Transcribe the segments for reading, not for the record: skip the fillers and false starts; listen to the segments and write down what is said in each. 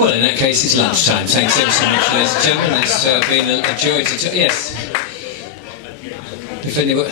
Well, in that case, it's lunchtime. Thanks ever so much, ladies and gentlemen. It's been a joy to talk. Yes. If anyone,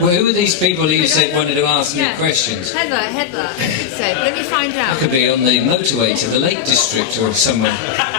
well, who are these people that you said wanted to ask me questions? Heather, I think so. Let me find out. I could be on the motorway to the Lake District or somewhere. I've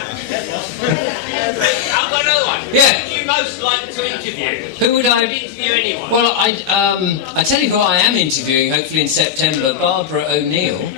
got another one. Yeah. Who do you most like to interview? Who would I interview anyone? Well, I tell you who I am interviewing, hopefully in September, Barbara O'Neill.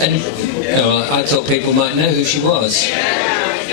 And I thought people might know who she was.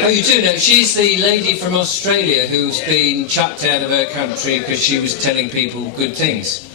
Oh, you do know? She's the lady from Australia who's been chucked out of her country because she was telling people good things.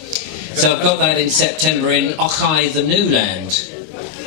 So I've got that in September in Ochai, the New Land.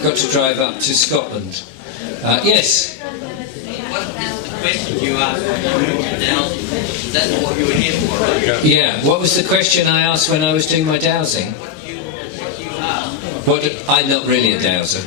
Got to drive up to Scotland. Yes. Question you asked now, that's what you were here for. Yeah. What was the question I asked when I was doing my dowsing? I'm not really a dowser.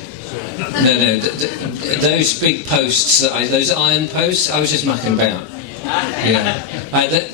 No. Those big posts, those iron posts, I was just mucking about. Yeah.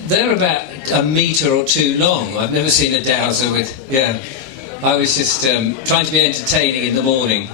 They're about a metre or two long. I've never seen a dowser with. Yeah. I was just trying to be entertaining in the morning.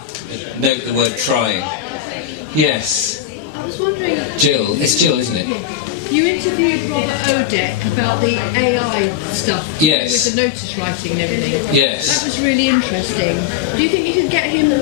Note the word trying. Yes. I was wondering... Jill. It's Jill, isn't it? You interviewed Robert Odek about the AI stuff. Yes. With the notice writing and everything. Yes. That was really interesting. Do you think you could get him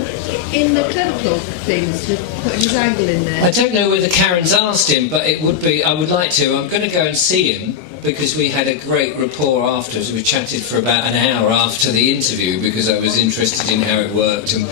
in the Clever Club things to put his angle in there? I don't know whether Karen's asked him, but it would be. I would like to. I'm going to go and see him because we had a great rapport afterwards. We chatted for about an hour after the interview because I was interested in how it worked and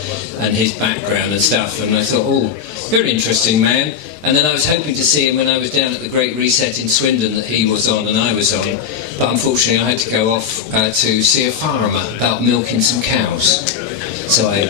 his background and stuff. And I thought, oh, very interesting man. And then I was hoping to see him when I was down at the Great Reset in Swindon that he was on and I was on. But unfortunately I had to go off to see a farmer about milking some cows. So I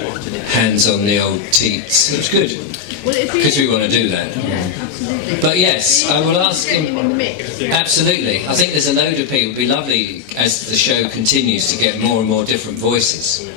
hands on the old teats. It was good. Because we want to do that. Yeah, absolutely. But yes, I will ask Get him. him in the mix. Absolutely. I think there's a load of people. It would be lovely as the show continues to get more and more different voices.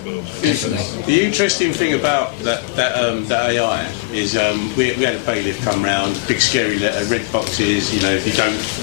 Definitely. The interesting thing about that AI is we had a bailiff come round, big scary letter, red boxes. You know, if you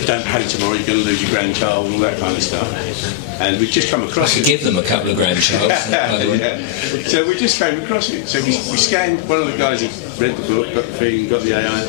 don't pay tomorrow, you're going to lose your grandchild and all that kind of stuff. And we've just come across I could give them a couple of grandchildren. yeah. So we just came across it. So we scanned. One of the guys had read the book, got the thing, got the AI,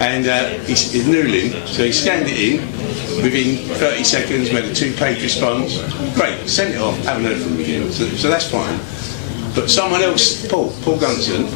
and he's noodling. So he scanned it in. Within 30 seconds, made a 2-page response. Great, sent it off. Haven't heard from him again. So that's fine. But someone else, Paul Gunson,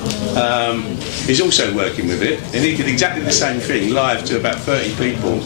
is also working with it, and he did exactly the same thing live to about 30 people,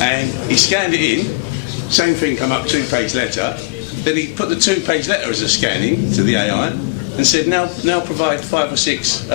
and he scanned it in. Same thing come up, 2-page letter. Then he put the 2-page letter as a scanning to the AI and said, now provide 5 or 6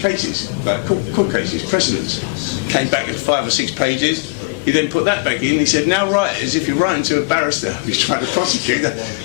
cases, like court cases, precedents. Came back with 5 or 6 pages. He then put that back in. He said, now write as if you're writing to a barrister who's trying to prosecute.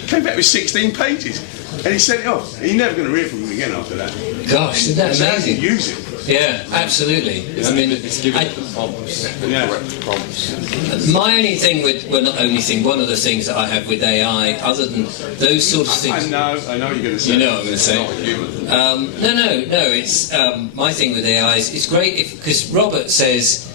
Came back with 16 pages. And he sent it off. You're never going to hear from him again after that. Gosh, isn't that amazing? Use it. Yeah, absolutely. I mean, it's giving the prompts, the correct prompts. My only thing with, well, not only thing, one of the things that I have with AI, other than those sort of things. I know what you're going to say. You know what I'm going to say. No. It's my thing with AI is it's great because Robert says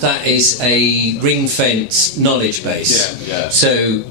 that is a ring-fenced knowledge base. Yeah. So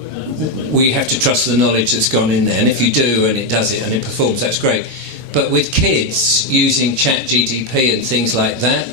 we have to trust the knowledge that's gone in there, and if you do and it does it and it performs, that's great. But with kids using ChatGPT and things like that,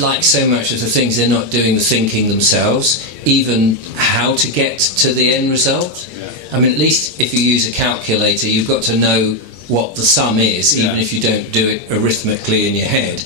like so much of the things, they're not doing the thinking themselves, even how to get to the end result. I mean, at least if you use a calculator, you've got to know what the sum is, even if you don't do it arithmetically in your head.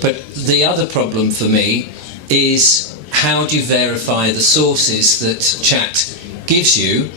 But the other problem for me is how do you verify the sources that Chat gives you?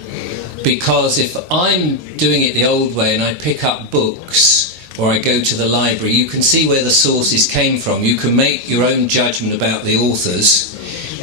Because if I'm doing it the old way and I pick up books or I go to the library, you can see where the sources came from. You can make your own judgment about the authors.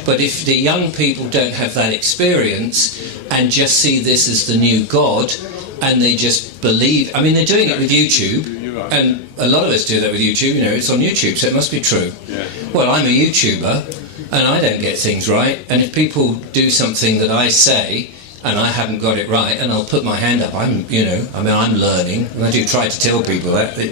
But if the young people don't have that experience and just see this as the new God and they just believe... I mean, they're doing it with YouTube, and a lot of us do that with YouTube. You know, it's on YouTube, so it must be true. Yeah. Well, I'm a YouTuber and I don't get things right, and if people do something that I say and I haven't got it right, and I'll put my hand up. I'm learning, and I do try to tell people that. It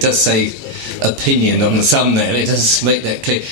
does say opinion on the thumbnail, it doesn't make that clear.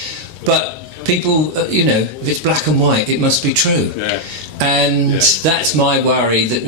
But people, if it's black and white, it must be true. Yeah. And that's my worry, that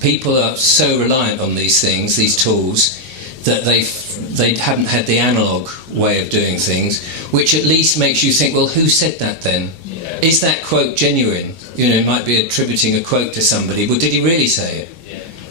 people are so reliant on these things, these tools, that they haven't had the analogue way of doing things, which at least makes you think, well, who said that then? Is that quote genuine? You know, it might be attributing a quote to somebody, but did he really say it?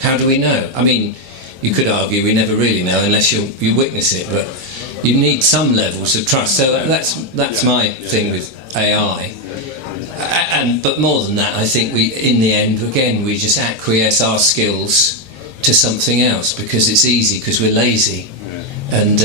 How do we know? I mean, you could argue we never really know unless you witness it, but you need some levels of trust. So that's my thing with AI. But more than that, I think we, in the end, again, we just acquiesce our skills to something else because it's easy, because we're lazy. And,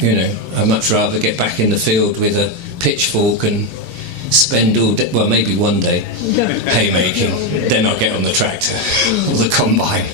you know, I'd much rather get back in the field with a pitchfork and spend all day, well, maybe one day, haymaking. Then I'll get on the tractor or the combine.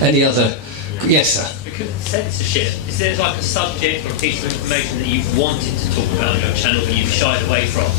Any other? Yes, sir. Because of censorship, is there like a subject or a piece of information that you've wanted to talk about on your channel but you've shied away from?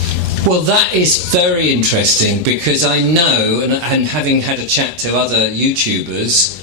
Well, that is very interesting because I know, and having had a chat to other YouTubers,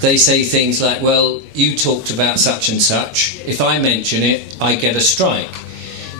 they say things like, well, you talked about such and such, if I mention it, I get a strike.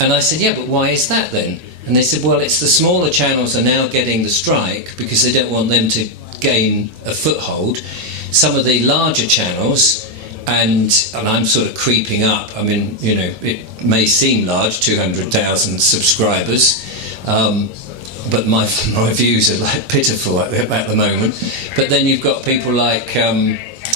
And I said, yeah, but why is that then? And they said, well, it's the smaller channels are now getting the strike because they don't want them to gain a foothold. Some of the larger channels, and I'm sort of creeping up, I mean, you know, it may seem large, 200,000 subscribers, but my views are like pitiful at the moment. But then you've got people like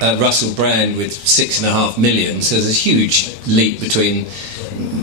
Russell Brand with 6.5 million, so there's a huge leap between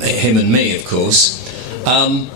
him and me, of course. And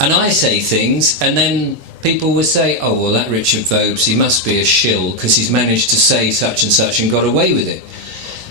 I say things, and then people would say, oh, well, that Richard Vobes, he must be a shill because he's managed to say such and such and got away with it.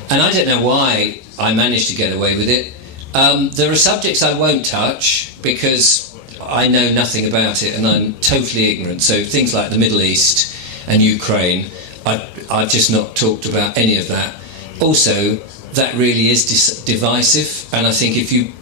And I don't know why I managed to get away with it. There are subjects I won't touch because I know nothing about it and I'm totally ignorant. So things like the Middle East and Ukraine, I've just not talked about any of that. Also, that really is divisive, and I think if you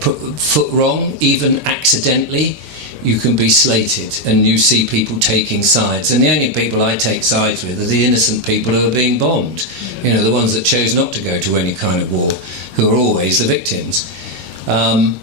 put foot wrong, even accidentally, you can be slated, and you see people taking sides. And the only people I take sides with are the innocent people who are being bombed. You know, the ones that chose not to go to any kind of war, who are always the victims. I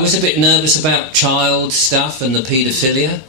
was a bit nervous about child stuff and the paedophilia,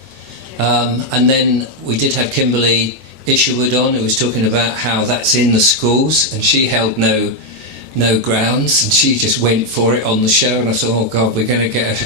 and then we did have Kimberly Isherwood on, who was talking about how that's in the schools, and she held no grounds, and she just went for it on the show, and I thought, oh God, we're going to get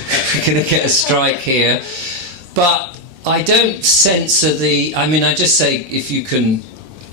a strike here. But I don't censor I just say if you can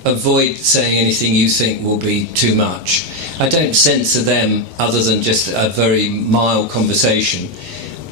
avoid saying anything you think will be too much. I don't censor them other than just a very mild conversation,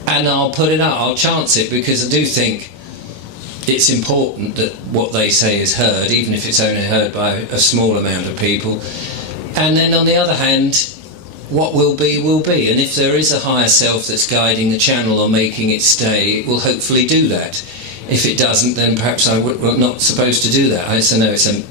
and I'll put it up, I'll chance it, because I do think it's important that what they say is heard, even if it's only heard by a small amount of people. And then on the other hand, what will be, and if there is a higher self that's guiding the channel or making it stay, it will hopefully do that. If it doesn't, then perhaps we're not supposed to do that. I know it's a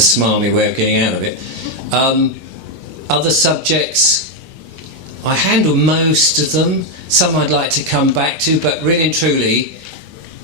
smarmy way of getting out of it. Other subjects, I handle most of them. Some I'd like to come back to, but really and truly,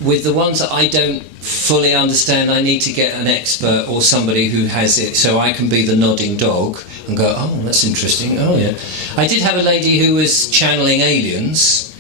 with the ones that I don't fully understand, I need to get an expert or somebody who has it, so I can be the nodding dog and go, oh, that's interesting, oh yeah. I did have a lady who was channeling aliens,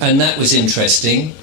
and that was interesting.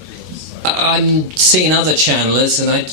I'm seeing other channelers, and I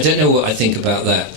don't know what I think about that.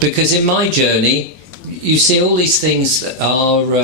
Because in my journey, you see all these things that are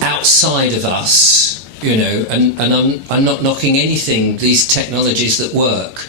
outside of us, you know, and I'm not knocking anything, these technologies that work,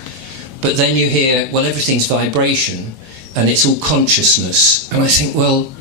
but then you hear, well, everything's vibration and it's all consciousness, and I think, well,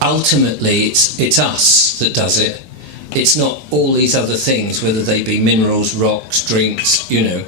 ultimately it's us that does it. It's not all these other things, whether they be minerals, rocks, drinks, you know.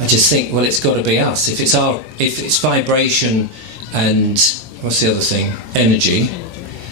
I just think, well, it's got to be us. If it's vibration and what's the other thing? Energy.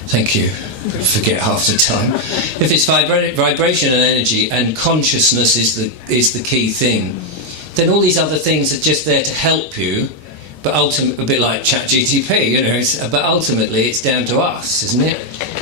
Thank you. Forget half the time. If it's vibration and energy and consciousness is the key thing, then all these other things are just there to help you. But ultimately, a bit like ChatGTP, you know. But ultimately, it's down to us, isn't it?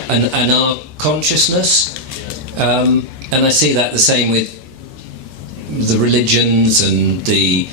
And our consciousness. And I see that the same with the religions and the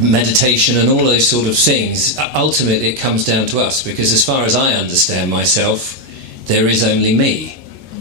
meditation and all those sort of things. Ultimately, it comes down to us, because as far as I understand myself, there is only me,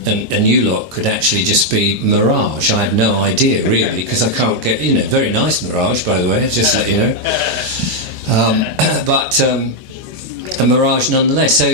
and you lot could actually just be mirage. I have no idea really, because I can't get, very nice mirage, by the way, just let you know. But a mirage nonetheless. So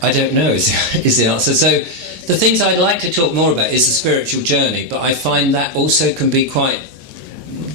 I don't know is the answer. So the things I'd like to talk more about is the spiritual journey, but I find that also can be quite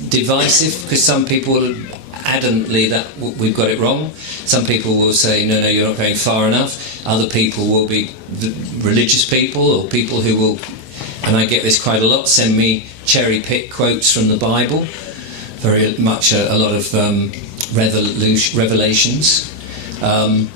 divisive, because some people will adamantly that we've got it wrong. Some people will say, no, you're not going far enough. Other people will be religious people, or people who will, and I get this quite a lot, send me cherry-pick quotes from the Bible, very much a lot of revelations. And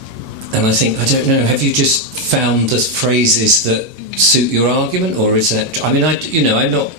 I think, I don't know, have you just found the phrases that suit your argument, or is that, I'm not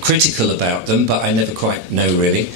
critical about them, but I never quite know really.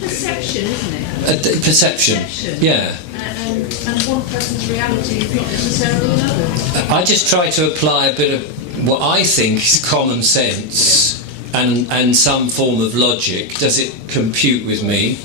Perception, isn't it? Perception, yeah. And one person's reality is not necessarily another. I just try to apply a bit of what I think is common sense and some form of logic. Does it compute with me?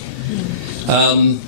And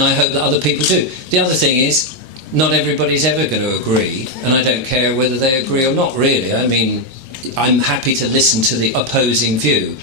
I hope that other people do. The other thing is, not everybody's ever going to agree, and I don't care whether they agree or not, really. I mean, I'm happy to listen to the opposing view.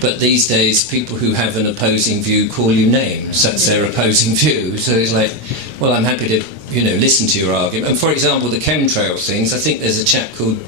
But these days, people who have an opposing view call you names. That's their opposing view. So it's like, well, I'm happy to, listen to your argument. And for example, the chemtrail things, I think there's a chap called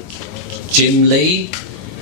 Jim Lee.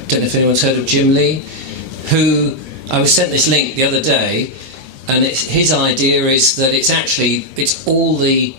Don't know if anyone's heard of Jim Lee. Who, I was sent this link the other day, and his idea is that it's all the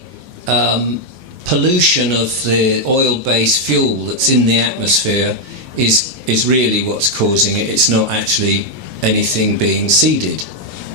pollution of the oil-based fuel that's in the atmosphere is really what's causing it. It's not actually anything being seeded.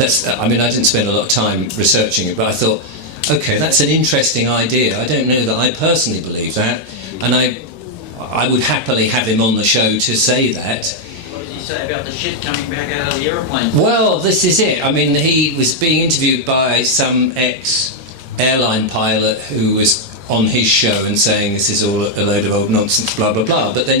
I didn't spend a lot of time researching it, but I thought, okay, that's an interesting idea. I don't know that I personally believe that, and I would happily have him on the show to say that. What does he say about the shit coming back out of the aeroplane? Well, this is it. I mean, he was being interviewed by some ex-airline pilot who was on his show and saying this is all a load of old nonsense, blah, blah, blah. But then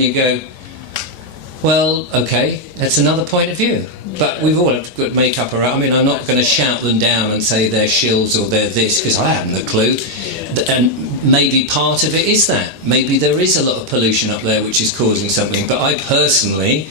you go, well, okay, that's another point of view. But we've all got to make up our own. I mean, I'm not going to shout them down and say they're shills or they're this, because I haven't a clue. And maybe part of it is that. Maybe there is a lot of pollution up there which is causing something. But I personally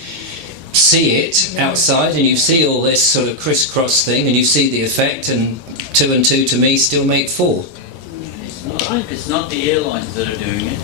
see it outside, and you see all this sort of crisscross thing, and you see the effect, and 2 and 2 to me still make 4. It's not the airlines that are doing it,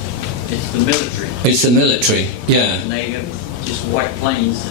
it's the military. It's the military, yeah. And they have just white planes,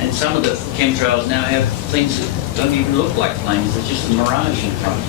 and some of the chemtrails now have things that don't even look like planes, they're just a mirage in front.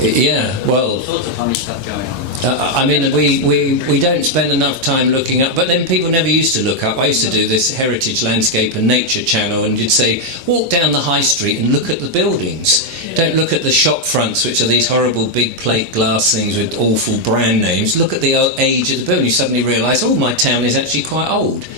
Yeah, well, All sorts of funny stuff going on. We don't spend enough time looking up, but then people never used to look up. I used to do this Heritage Landscape and Nature channel, and you'd say, walk down the high street and look at the buildings. Don't look at the shop fronts, which are these horrible big plate glass things with awful brand names. Look at the age of the building. You suddenly realise, oh, my town is actually quite old.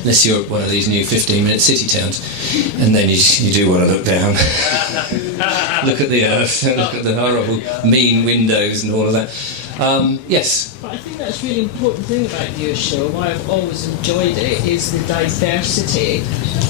Unless you're one of these new 15-minute city towns. And then you do want to look down. Look at the earth, and look at the horrible mean windows and all of that. Yes? But I think that's a really important thing about your show, why I've always enjoyed it, is the diversity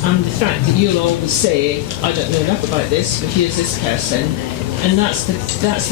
and the fact that you'll always say, I don't know enough about this, but here's this person. And that's the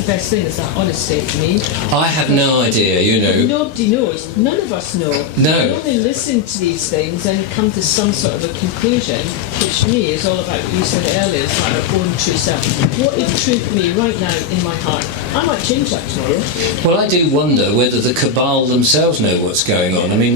best thing, is that honesty for me. I have no idea, Nobody knows. None of us know. No. We only listen to these things and come to some sort of a conclusion, which for me is all about what you said earlier, it's like our own true self. What is true for me right now in my heart? I might change that tomorrow. Well, I do wonder whether the cabal themselves know what's going on. I mean,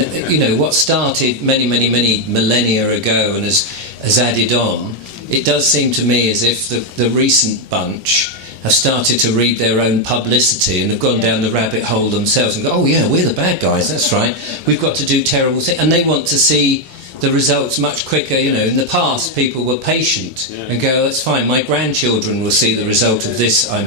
what started many, many, many millennia ago and has added on, it does seem to me as if the recent bunch have started to read their own publicity and have gone down the rabbit hole themselves and go, oh yeah, we're the bad guys, that's right, we've got to do terrible things, and they want to see the results much quicker. In the past people were patient and go, that's fine, my grandchildren will see the result of this I'm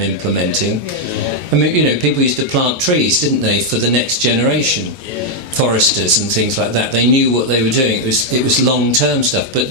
implementing. I mean, people used to plant trees, didn't they, for the next generation, foresters and things like that. They knew what they were doing. It was long-term stuff, but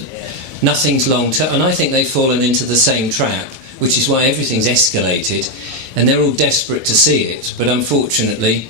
nothing's long-term, and I think they've fallen into the same trap, which is why everything's escalated, and they're all desperate to see it. But unfortunately,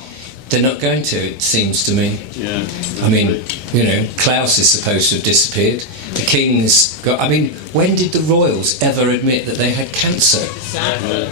they're not going to, it seems to me. Yeah. I mean, you know, Klaus is supposed to have disappeared. The King's got... I mean, when did the royals ever admit that they had cancer?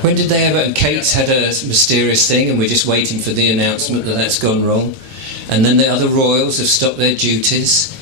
When did they ever... And Kate's had a mysterious thing, and we're just waiting for the announcement that that's gone wrong. And then the other royals have stopped their duties.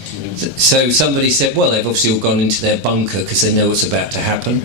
So somebody said, well, they've obviously all gone into their bunker because they know what's about to happen,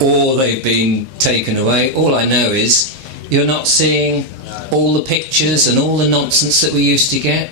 or they've been taken away. All I know is you're not seeing all the pictures and all the nonsense that we used to get.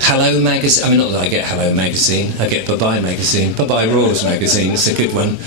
Hello magazine. I mean, not that I get Hello magazine. I get Bye Bye magazine. Bye Bye Roars magazine. It's a good one.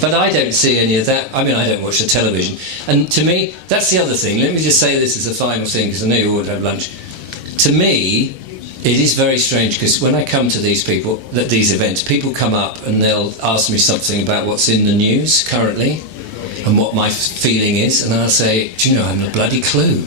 But I don't see any of that. I mean, I don't watch the television. And to me, that's the other thing. Let me just say this as a final thing, because I know you all have lunch. To me, it is very strange, because when I come to these events, people come up and they'll ask me something about what's in the news currently and what my feeling is, and I'll say, do you know, I haven't a bloody clue.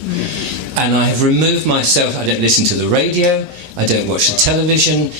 And I have removed myself. I don't listen to the radio, I don't watch the television,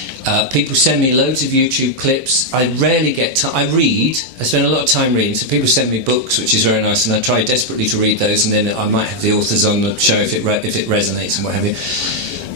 people send me loads of YouTube clips. I rarely get time. I read, I spend a lot of time reading, so people send me books, which is very nice, and I try desperately to read those, and then I might have the authors on the show if it resonates and what have you.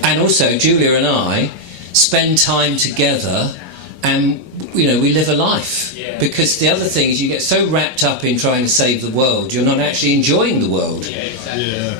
And also, Julia and I spend time together, and you know, we live a life. Because the other thing is, you get so wrapped up in trying to save the world, you're not actually enjoying the world.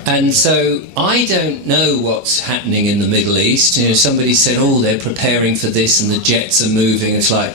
And so I don't know what's happening in the Middle East. You know, somebody said, oh, they're preparing for this and the jets are moving. It's like,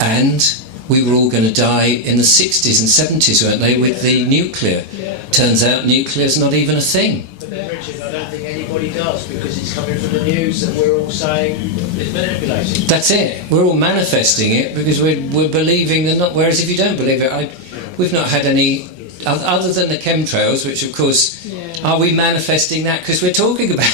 and we were all going to die in the 60s and 70s, weren't they, with the nuclear. Turns out nuclear's not even a thing. But then, Richard, I don't think anybody does, because it's coming from the news that we're all saying it's manipulated. That's it. We're all manifesting it because we're believing that not. Whereas if you don't believe it, we've not had any other than the chemtrails, which of course, are we manifesting that because we're talking about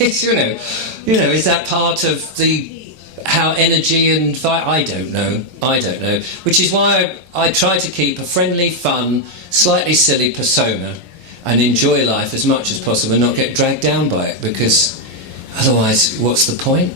it? You know, is that part of the how energy and fight? I don't know. Which is why I try to keep a friendly, fun, slightly silly persona and enjoy life as much as possible and not get dragged down by it, because otherwise what's the point?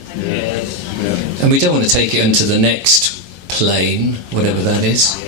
And we don't want to take it onto the next plane, whatever that is.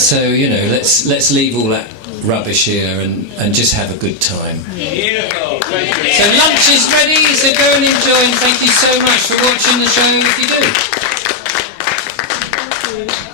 So, you know, let's leave all that rubbish here and just have a good time. So lunch is ready, so go and enjoy, and thank you so much for watching the show if you do.